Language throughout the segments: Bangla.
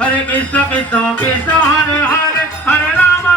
Hare Krishna Krishna Krishna Hare Hare Hare Rama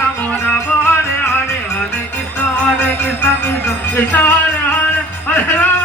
Rama Rama Hare Hare Hare Krishna Krishna Krishna Hare Hare Hare Rama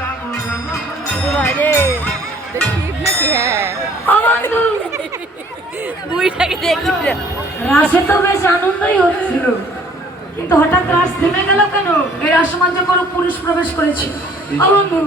Rama Rama अरे देखिए ना क्या है বুড়িটাকে দেখি রাসে তো বেশ আনন্দই হচ্ছিল, কিন্তু হঠাৎ রাস থেমে গেল কেন? এই রাসমাঞ্জে কোনো পুরুষ প্রবেশ করেছে। বন্ধু,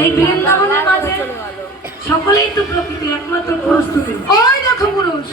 এই বৃন্দাবনের মাঝে সকলেই তো প্রকৃতি, একমাত্র পুরুষ তুমি। ওই দেখো পুরুষ,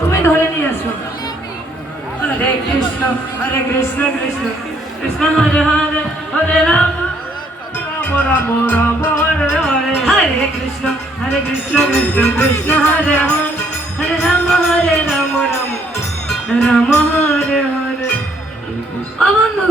তুমি ধরে নিয়ে আসো। হরে Krishna Krishna Krishna Hare Hare Hare Ram Rama Rama Hare Hare হরে কৃষ্ণ কৃষ্ণ কৃষ্ণ হরে হরে হরে রাম রাম রাম হরে হরে। বন্ধু,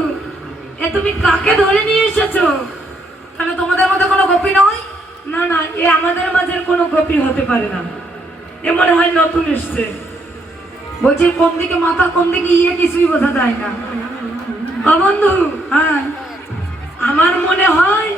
এ তুমি কাকে ধরে নিয়ে এসেছো? তাহলে তোমাদের মধ্যে কোনো গোপী নয়? না না, এ আমাদের মাঝের কোনো গোপী হতে পারে না, এ মনে হয় নতুন এসছে। বলছি কোন দিকে মাথা কোন দিকে ইয়ে কিছুই বোঝা যায় না। বন্ধু, হ্যাঁ আমার মনে হয়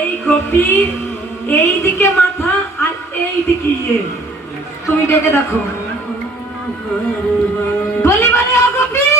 এই গোপীর এই দিকে মাথা আর এই দিকে ইয়ে। তুমি ডেকে দেখো। বলি মানে ও গোপী,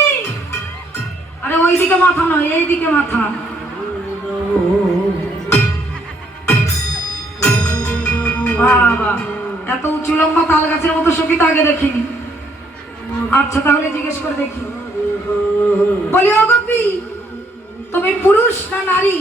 আরে ওই দিকে মাথা নয়, এই দিকে মাথা। বাবা, এত উঁচু লম্বা তাল গাছের মতো সখী তো আগে দেখিনি। আচ্ছা তাহলে জিজ্ঞেস করে দেখি। বলি ও গোপী, তুমি পুরুষ না নারী?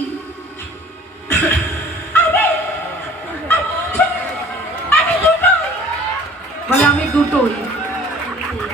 বলে আমি দুটোই,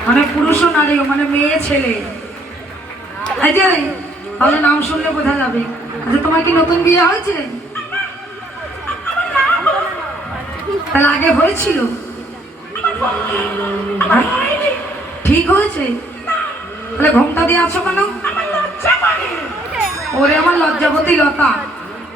মানে পুরুষও নারীও, মানে মেয়ে ছেলে। এই যে তাহলে নাম শুনলে বোঝা যাবে। আচ্ছা তোমার কি নতুন বিয়ে হয়েছে? তাহলে আগে হয়েছিল? ঠিক হয়েছে? তাহলে ঘোমটা দিয়ে আছো কেন? ওরে আমার লজ্জাবতী লতা,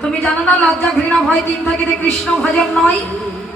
তুমি জানো না লজ্জা ঘৃণা ভয় তিন থাকিতে কৃষ্ণ ভজন নয়।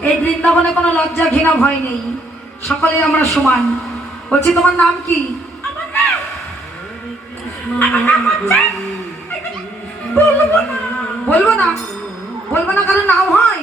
এই বৃন্দাবনে কোনো লজ্জা ঘৃণা ভয় নেই, সকলে আমরা সমান। বলছি তোমার নাম কি? বলবো না? বলবো না কারণ নাম হয়?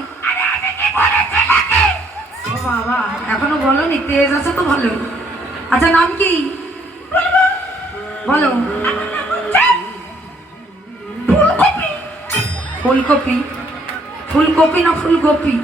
ও বাবা, এখনো বলোনি, তেজ আছে তো ভালো। আচ্ছা নাম কি বলো? ফুলকপি। ফুলকপি না ফুলকপি?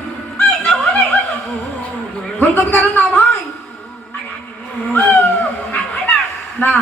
ফুলকপি কারণ নাম হয় না?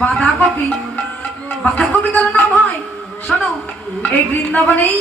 বাঁধাকপি। বাঁধাকপি কারণ নাম হয়? শোনো, এই বৃন্দাবনেই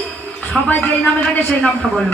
সবাই যেই নামে ডাকে সেই নামটা বলো।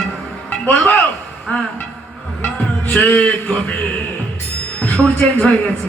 বলবো? হ্যাঁ। শ্বেত গোপী। সুর চেঞ্জ হয়ে গেছে।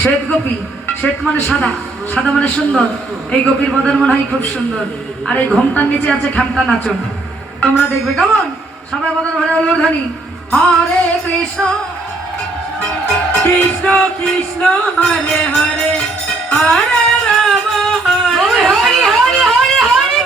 শ্বেত গোপী, শ্বেত মানে সাদা, সাদা মানে সুন্দর। এই গোপীর বদন মনে হয় খুব সুন্দর। আর এই ঘোমটার নিচে আছে খামটা নাচন, তোমরা দেখবে কেমন। সবাই বদন ভরে হলো ধ্বনি। হরে কৃষ্ণ কৃষ্ণ কৃষ্ণ হরে হরে হরে রাম হরে হরি হরি হরি হরি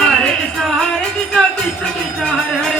হরে কৃষ্ণ কৃষ্ণ কৃষ্ণ হরে হরে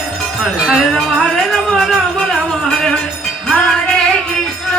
হরে রাম রাম রাম হরে হরে হরে কৃষ্ণ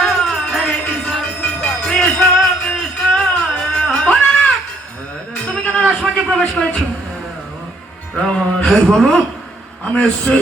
কৃষ্ণ কৃষ্ণ কৃষ্ণ তুমি কেন রাসমঞ্চে প্রবেশ করেছো? হ্যাঁ বলো, আমি এসছি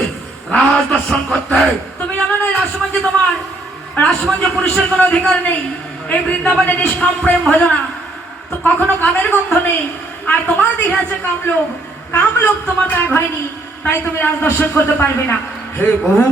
রাজ দর্শন করতে। তুমি জানো না রাসমঞ্চে তোমার রাসমঞ্চে পুরুষের কোনো অধিকার নেই। এই বৃন্দাবনে নিষ্কাম প্রেম ভজনা তো কখনো কামের গন্ধ নেই। আর তোমার দিকে আছে কামলোভ, কামলোভ তোমার ত্যাগ হয়নি, তাই তুমি রাজ দর্শন করতে পারবে না। হে বহু,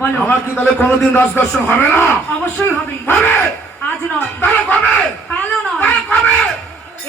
বলো। আমার কি তাহলে কোনোদিন রাজ দর্শন হবে না? অবশ্যই হবে। হবে? আজ নয়, তাহলে কবে? কালও নয়, তাহলে কবে?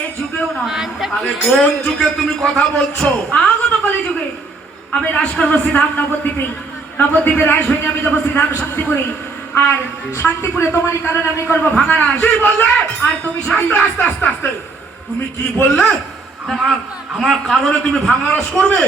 এই যুগেও নয়। আরে কোন যুগে তুমি কথা বলছো? আগত কলি যুগে। আমি রাস করবো শ্রীধাম নবদ্বীপে। নবদ্বীপে রাস হইনি আমি যাবো শ্রীধাম শান্তিপুরে। আর শান্তিপুরে তোমারই কারণে আমি করবো ভাঙা রাস। কি বললে? আর তুমি আস্তে আস্তে আস্তে আস্তে তুমি কি বললে? আমার কারণে তুমি ভাঙা রাস করবে?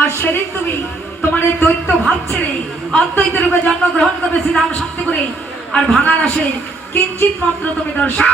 আর সেদিন তুমি তোমার এই দৈত্য ভাব ছেড়ে অদ্বৈত রূপে জন্মগ্রহণ করবে শ্রীরাম শান্তিপুরে। আর ভাঙা রাসে কিঞ্চিত মাত্র তুমি দর্শন।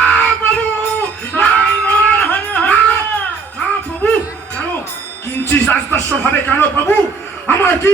প্রভু কেন কিঞ্চিত রাজদর্শন হবে? কেন প্রভু? আমার কি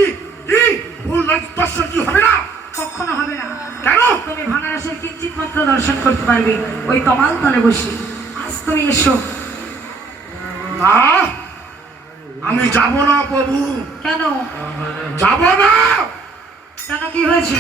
কি ভুল রাজদর্শন কি হবে না? কখনো হবে না। কেন? তুমি ভাঙা রাসের কিঞ্চিত মাত্র দর্শন করতে পারবে ওই তমাল তলে বসে। আস্তে তুমি এসো। না, আমি যাব না প্রভু, কেন? যাব না। কেন, কি হয়েছে?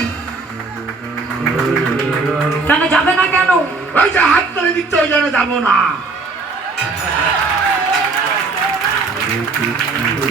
কেন যাবে না কেন? ওই যে হাত তুলে দিচ্ছে ওই জন্য যাব না।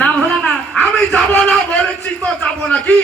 না হলো না, আমি যাব না বলেছি তো, যাব না। কি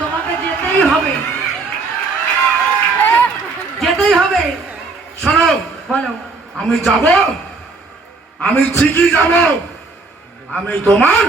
তোমাকে যেতেই হবে, যেতেই হবে। শোনো, বলো। আমি যাব, আমি ঠিকই যাব। আমি তোমার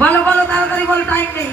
বলো বলো, তাড়াতাড়ি বলো, টাইম নেই।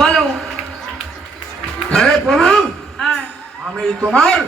বলো। হ্যাঁ প্রভু, হ্যাঁ, আমি তোমার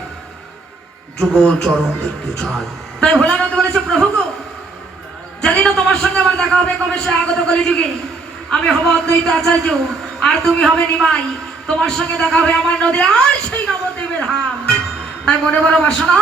যুগল চরণ দেখতে চাই। তাই ভোলানাথ বলেছে, প্রভু গো, জানি না তোমার সঙ্গে আমার দেখা হবে কবে, সে আগত কলিযুগে। আমি হব অদ্বৈত আচার্য, আর তুমি হবে নিমাই। তোমার সঙ্গে দেখা হবে আমার নদী আর সেই নবদ্বীপের ধাম। তাই মনে বড় বাসনা,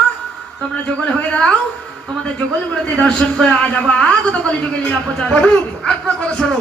তোমরা যুগল হয়ে দাঁড়াও, তোমাদের যুগলগুলোতে দর্শন করে আজ আবার আগত কলিযুগে লীলা প্রচার। প্রভু, একটা কথা শোনো,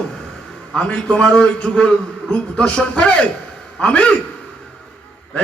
আমি তোমার ওই যুগল রূপ দর্শন করে আমি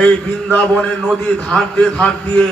এই বৃন্দাবনের নদীর ধার দিয়ে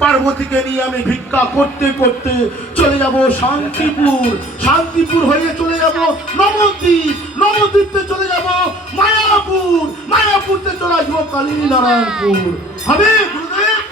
পার্বতীকে নিয়ে আমি ভিক্ষা করতে করতে চলে যাব শান্তিপুর, শান্তিপুর হয়ে চলে যাব নবদ্বীপ, নবদ্বীপতে চলে যাব মায়াপুর, মায়াপুরতে চলে আসবো কালীনারায়ণপুর। হবে গুরুদেব,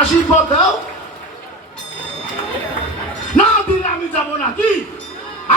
আশীর্বাদ দাও। না দিলে আমি যাব না। কি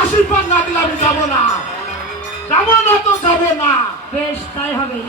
আশীর্বাদ না দিলে আমি যাব না, যাব না তো যাব না। বেশ, তাই হবে।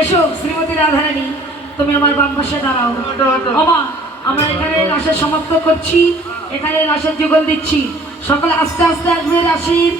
এসো শ্রীমতী রাধারানী, তুমি আমার বাম পাশে দাঁড়াও। ওমা, আমরা এখানে রাসের সমাপ্ত করছি, এখানে রাসের যুগল দিচ্ছি। সকলে আস্তে আস্তে আসবে, রাশির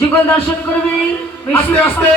যুগল দর্শন করবে, আস্তে আস্তে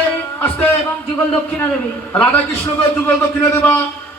আস্তে এবং যুগল দক্ষিণা দেবে। রাধা কৃষ্ণকে যুগল দক্ষিণে দেবা।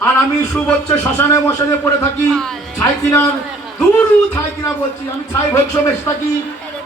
আর আমি শুভচ্ছে শ্মশানে মশানে পড়ে থাকি, ছাই কিনার দূরু ছাই কিনা বলছি, আমি ছাই ভক্ষ বেশ থাকি।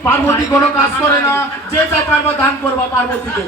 পার্বতী কোনো কাজ করে না, যেটা পারবা দান করবা পার্বতীকে।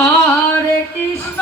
হরে কৃষ্ণ,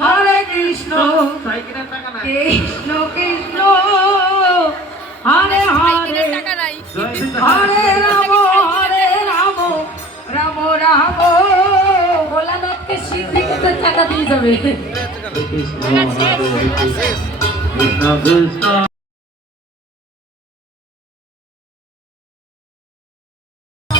হরে কৃষ্ণ, কৃষ্ণ কৃষ্ণ, হরে হরে, টাকা নাই। হরে রাম, হরে রাম, রাম রাম। ভোলানাথকে শিব থেকে তো টাকা দিয়ে যাবে।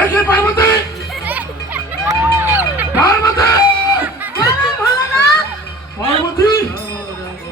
এই যে পার্বতী, পার্বতী, পার্বতী,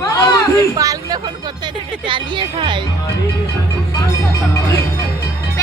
পার্বতী, বালগুলো ফোন করতে থেকে চালিয়ে খাই।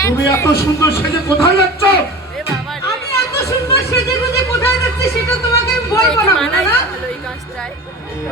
তুমি এত সুন্দর সেজে কোথায় যাচ্ছ? এ বাবা রে, আমি এত সুন্দর সেজে গুজে কোথায় যাচ্ছি সেটা তোমাকে আমি বলবো না, মানাই ভোলানাথ। ভালো এই কাজটায়।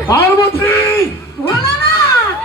পার্বতী, ভোলানাথ,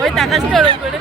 ওই টাকা স্টোর করে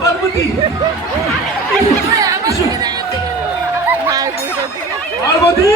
পার্বতী, পার্বতী,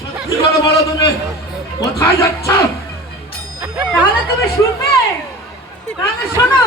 সত্যি করে বলো তুমি কোথায় যাচ্ছ? তাহলে তুমি শুনবে? তাহলে শোনো,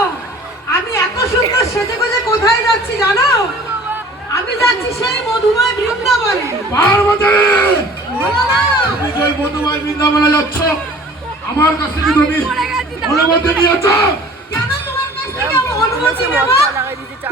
আমি এত সুন্দর সেজে গুজে কোথায় যাচ্ছি জানো? আমি যাচ্ছি সেই মধুময় বৃন্দাবনে। পার্বতী, ভোলানাথ, তুমি যে বন্ধুভাই বৃন্দাবনে যাচ্ছ, আমার কাছ থেকে তুমি অনুমতি নিয়েছ? কেন তোমার কাছ থেকে আমি অনুমতি নেব?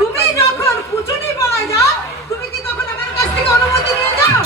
তুমি যখন কুচুনি পাড়ায় যাও, তুমি কি তখন আমার কাছ থেকে অনুমতি নিয়ে যাও?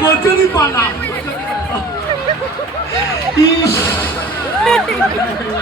কচুরি পানা, ইস,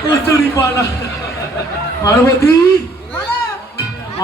কচুরি পানা। পার্বতী, বলো।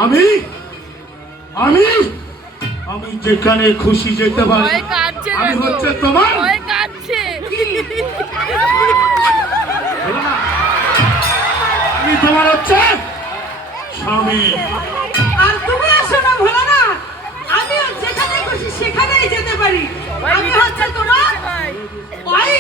আমি আমি আমি যেখানে খুশি যেতে পারি। ভয় কাটছে না আমি গো। হচ্ছে তোমার ভয় কাটছে। আমি তোমার হচ্ছে স্বামী। আর তুমি আসো না ভোলানা, আমি যেখানে খুশি সেখানেই যেতে পারি। আমি হচ্ছে তোমার ওই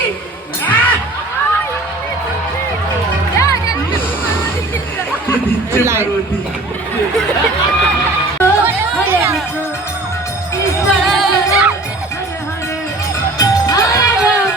দিচ্ছে পার্বতী। হরে কৃষ্ণ কৃষ্ণ কৃষ্ণ হরে হরে হরে রাম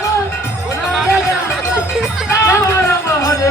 হরে রাম হরে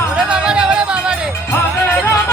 হরে ওরে বাবা রে, ওরে বাবা রে। হরে রাম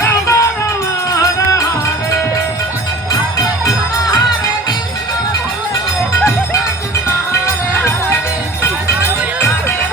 রাম রাম হরে হরে হরে কৃষ্ণ কৃষ্ণ কৃষ্ণ হরে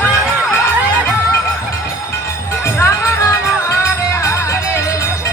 হরে হরে রাম রাম রাম হরে হরে কৃষ্ণ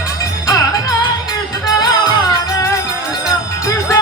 হরে কৃষ্ণ কৃষ্ণ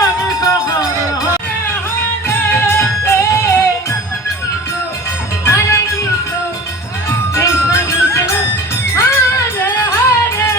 হরে হরে হরে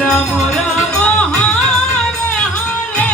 রাম রাম রাম হরে হরে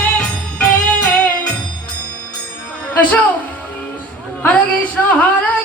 এসো হরে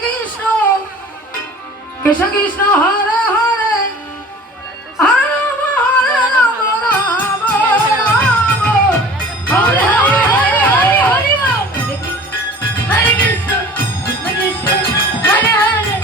কৃষ্ণ কৃষ্ণ কৃষ্ণ হরে হরে হরে রাম রাম হরে হরে হরে হরে রাম হরে কৃষ্ণ কৃষ্ণ হরে হরে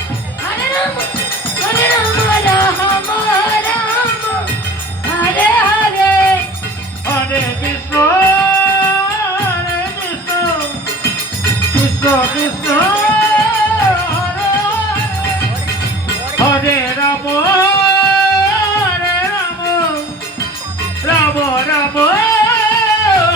হরে রাম রাম হরে হরে হরে কৃষ্ণ কৃষ্ণ কৃষ্ণ হরে হরে রাম রাম রাম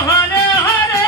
হরে হরে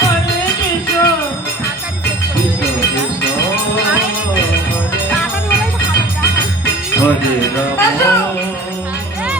হরে কৃষ্ণ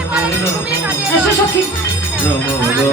হরে রাম এসো সখী রাম হরে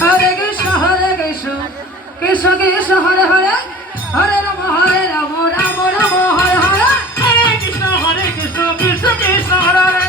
হরে হরে কৃষ্ণ কৃষ্ণ কৃষ্ণ হরে হরে হরে রাম রাম রাম হরে হরে হরে কৃষ্ণ কৃষ্ণ কৃষ্ণ হরে হরে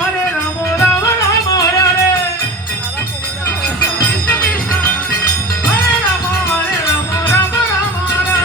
হরে রাম রাম রাম হরে হরে কৃষ্ণ কৃষ্ণ হরে রাম রাম রাম হরে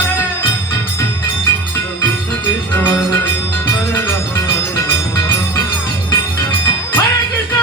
হরে কৃষ্ণ কৃষ্ণ হরে রাম হরে কৃষ্ণ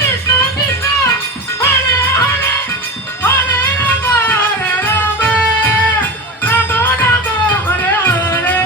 কৃষ্ণ কৃষ্ণ হরে হরে হরে রাম রাম রাম হরে হরে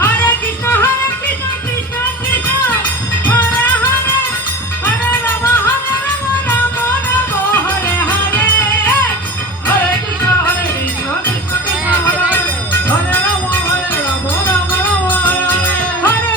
হরে কৃষ্ণ কৃষ্ণ কৃষ্ণ হরে হরে হরে রাম রাম হরে হরে হরে কৃষ্ণ কৃষ্ণ কৃষ্ণ হরে হরে রাম রাম রাম হরে হরে হরে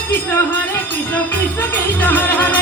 কৃষ্ণ কৃষ্ণ কৃষ্ণ হরে হরে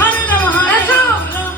হরে রাম এসো রাম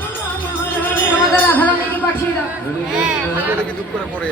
হরে হরে তোমাদের রাধারানীকে পাঠিয়ে দাও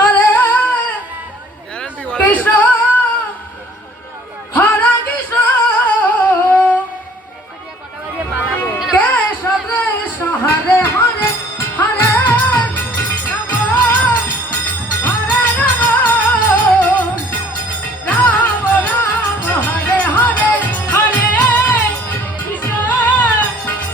হরে